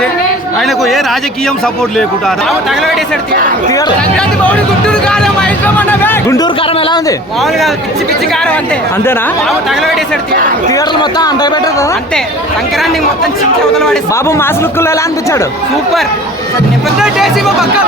ఎందుకంటే ఆయనకు ఏ రాజకీయం సపోర్ట్ లేకుండా గుంటూరు కారం ఎలా ఉంది? పిచ్చి పిచ్చి కారం అంతే. అంతేనా? తగలబెట్టేసాడు థియేటర్లు మొత్తం అంత పెట్టదు అంతే. సంక్రాంతి మొత్తం చించి వదల పడేసి బాబు మాస్ లుక్ ఎలా అనిపించాడు? సూపర్.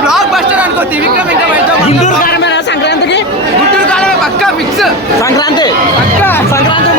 బ్లాక్ బస్టర్ అనుకో. త్రివిక్రమ్ ఇంకా గుంటూరు కారమేనా సంక్రాంతికి? గుంటూరు కారమే పక్కా ఫిక్స్. సంక్రాంతి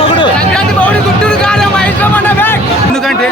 మొగుడు. సంక్రాంతి మొగుడు గుంటూరు కారం. ఎందుకంటే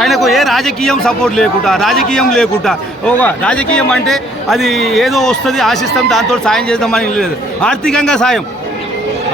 ఆయనకు ఏ రాజకీయం సపోర్ట్ లేకుండా ఒక రాజకీయం అంటే అది ఏదో వస్తుంది ఆశిస్తాం దాంతో సాయం చేద్దామని లేదు. ఆర్థికంగా సాయం,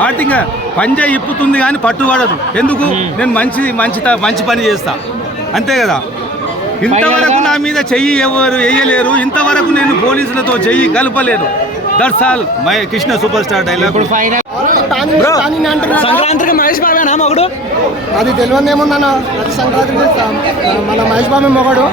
ఆర్థికంగా పంజా ఇప్పుతుంది కానీ పట్టుబడదు. ఎందుకు? నేను మంచి పని చేస్తా అంతే కదా. ఇంతవరకు నా మీద చెయ్యి ఎవరు వేయలేరు, ఇంతవరకు నేను పోలీసులతో చెయ్యి కలపలేరు. That's all my Krishna super star dialogue. సంక్రాంతికి మహేష్ బాబేనా మొగుడు? అది తెలియదు ఏముందన్న. అది సంక్రాంతికి మన మహేష్ బాబు మొగడు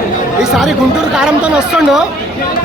ఈసారి గుంటూరు కారంతో వస్తుండు.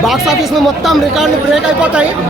బాక్స్ ఆఫీస్ మొత్తం రికార్డులు బ్రేక్ అయిపోతాయి.